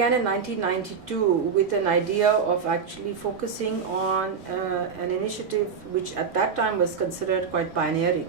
began in 1992 with an idea of actually focusing on an initiative which at that time was considered quite pioneering,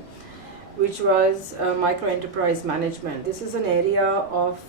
which was micro-enterprise management. This is an area of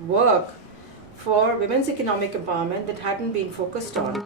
work for women's economic empowerment that hadn't been focused on.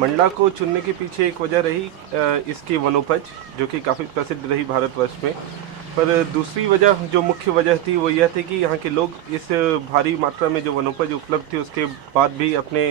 Mandla को चुनने के पीछे एक वजह रही इसकी वनोपज, जो कि काफ़ी प्रसिद्ध रही भारतवर्ष में। पर दूसरी वजह, जो मुख्य वजह थी, वो यह थी कि यहाँ के लोग इस भारी मात्रा में जो वनोपज उपलब्ध थी उसके बाद भी अपने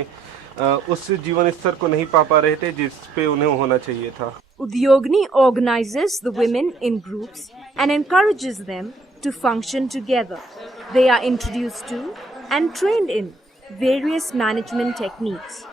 उस जीवन स्तर को नहीं पा रहे थे जिस पे उन्हें होना चाहिए था। Udyogini organizes the women in groups and encourages them to function together. They are introduced to and trained in various management techniques.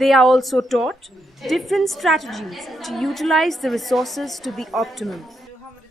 They are also taught different strategies to utilize the resources to the optimum.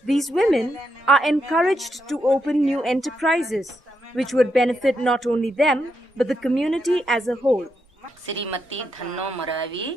These women are encouraged to open new enterprises, which would benefit not only them, but the community as a whole. Shrimati Dhanno Maravi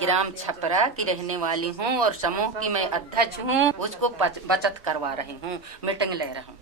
ग्राम छपरा की रहने वाली हूँ और समूह की मैं अध्यक्ष हूँ। उसको बचत करवा रही हूँ, मीटिंग ले रहा हूँ।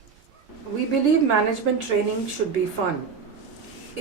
We believe management training should be fun.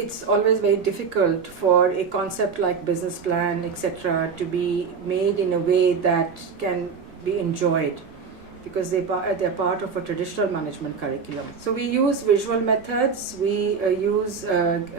It's always very difficult for a concept like business plan, etc., to be made in a way that can be enjoyed, because they're part of a traditional management curriculum. So we use visual methods, we use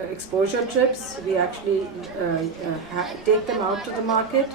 exposure trips, we actually take them out to the market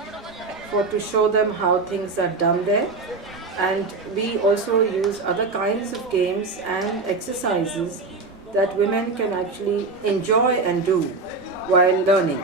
to show them how things are done there. And we also use other kinds of games and exercises that women can actually enjoy and do while learning.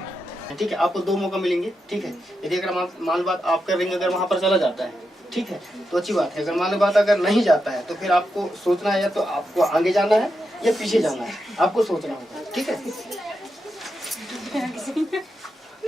ठीक है, आपको 2 मौका मिलेंगे। ठीक है, यदि अगर मान बात आप कर रही हैं, अगर वहाँ पर चला जाता है, ठीक है, तो अच्छी बात है। अगर मान बात अगर नहीं जाता है तो फिर आपको सोचना है, या तो आपको आगे जाना है या पीछे जाना है, आपको सोचना होगा। ठीक है,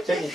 चलिए।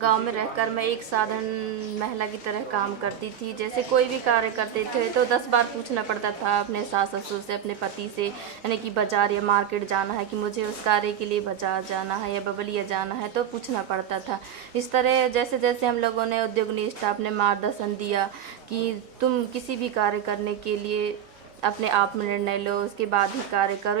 गांव में रहकर मैं एक साधारण महिला की तरह काम करती थी। जैसे कोई भी कार्य करते थे तो 10 बार पूछना पड़ता था अपने सास ससुर से, अपने पति से, यानी कि बाज़ार या मार्केट जाना है कि मुझे उस कार्य के लिए बाज़ार जाना है या बबलिया जाना है, तो पूछना पड़ता था। इस तरह जैसे जैसे हम लोगों ने उद्योगनी स्टाफ ने मार्गदर्शन दिया कि तुम किसी भी कार्य करने के लिए अपने आप में निर्णय लो, उसके बाद ही कार्य करो।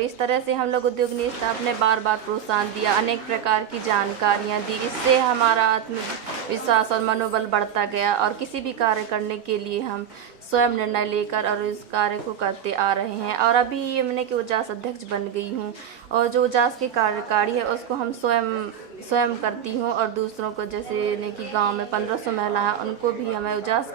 इस तरह से हम लोग उद्योगनी स्टाफ ने बार बार प्रोत्साहन दिया, अनेक प्रकार की जानकारियाँ दी। इससे हमारा आत्मविश्वास और मनोबल बढ़ता गया और किसी भी कार्य करने के लिए हम स्वयं निर्णय लेकर और इस कार्य को करते आ रहे हैं। और अभी मैंने कि उजास अध्यक्ष बन गई हूँ और जो उजास की कार्यकारी है उसको हम स्वयं करती हूँ और दूसरों को, जैसे ने कि गाँव में 1500 महिला हैं, उनको भी हमें उजास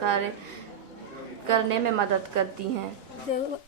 कार्य करने में मदद करती हैं।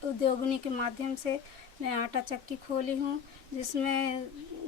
उद्योगनी के माध्यम से मैं आटा चक्की खोली हूँ, जिसमें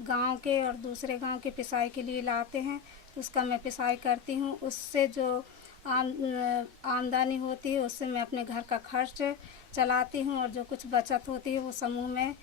गांव के और दूसरे गांव के पिसाई के लिए लाते हैं, उसका मैं पिसाई करती हूँ। उससे जो आमदनी होती है उससे मैं अपने घर का खर्च चलाती हूँ और जो कुछ बचत होती है वो समूह में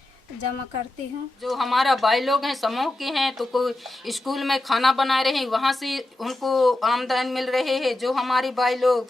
जमा करती हूँ। जो हमारा भाई लोग हैं समूह के हैं, तो कोई स्कूल में खाना बना रहे हैं, वहाँ से उनको आमदनी मिल रहे हैं। जो हमारे भाई लोग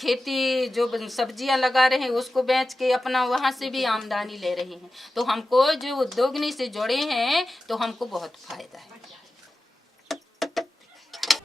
खेती जो सब्जियां लगा रहे हैं उसको बेच के अपना वहाँ से भी आमदनी ले रहे हैं। तो हमको जो उद्योगनी से जुड़े हैं तो हमको बहुत फायदा है।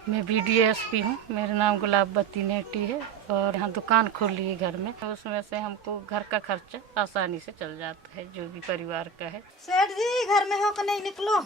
मैं BDSP हूँ, मेरा नाम गुलाबती नेटी है और यहाँ दुकान खोल ली है घर में। उसमें से हमको घर का खर्चा आसानी से चल जाता है, जो भी परिवार का है। सेठ जी घर में हो कि नहीं निकलो।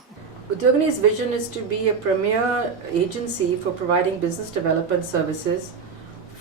Udyogini's vision is to be a premier agency for providing business development services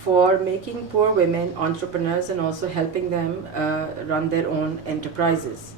for making poor women entrepreneurs and also helping them run their own enterprises.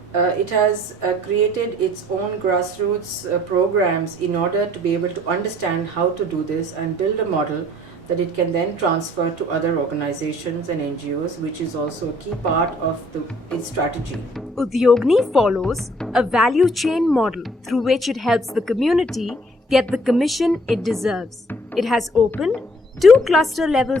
It has created its own grassroots programs in order to be able to understand how to do this and build a model that it can then transfer to other organizations and NGOs, which is also a key part of its strategy. Udyogini follows a value chain model through which it helps the community get the commission it deserves. It has opened 2 cluster-level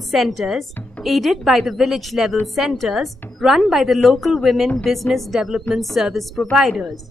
centers aided by the village-level centers run by the local women business development service providers.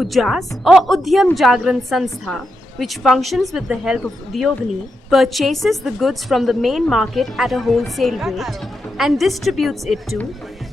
Ujas or Udhyam Jagran Sanstha, which functions with the help of Udyogini, purchases the goods from the main market at a wholesale rate and distributes it to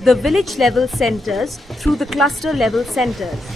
the village-level centers through the cluster-level centers.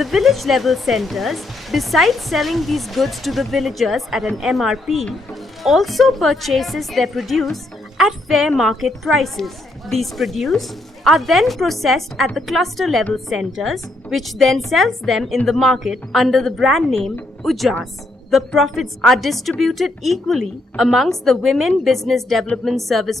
The village level centers, besides selling these goods to the villagers at an MRP, also purchases their produce at fair market prices. These produce are then processed at the cluster level centers, which then sells them in the market under the brand name Ujas. The profits are distributed equally amongst the women business development service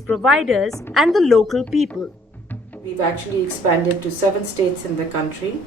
providers and the local people. We've actually expanded to 7 states in the country,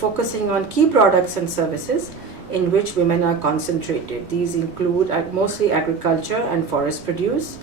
focusing on key products and services in which women are concentrated. These include mostly agriculture and forest produce,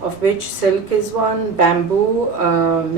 of which silk is one, bamboo,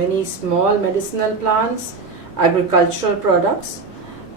many small medicinal plants, agricultural products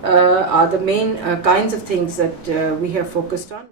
are the main kinds of things that we have focused on.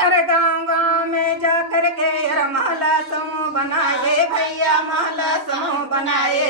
अरे गाँव गाँव में जा कर के महला समूह बनाए भैया महला समूह बनाए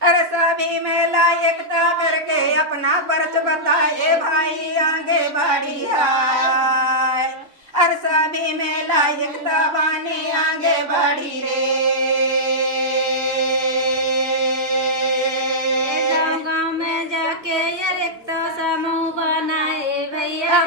अरे सभी मेला एकता करके अपना पर्च बताए भाई आगे बढ़ी है अरे सभी मेला एकता बानी आगे बढ़ी रे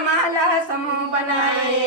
महला समूह बनाए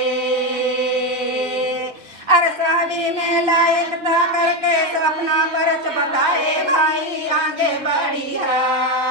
अरे सभी मेला एकता करके अपना पर्च बताए भाई आगे बढ़ी है।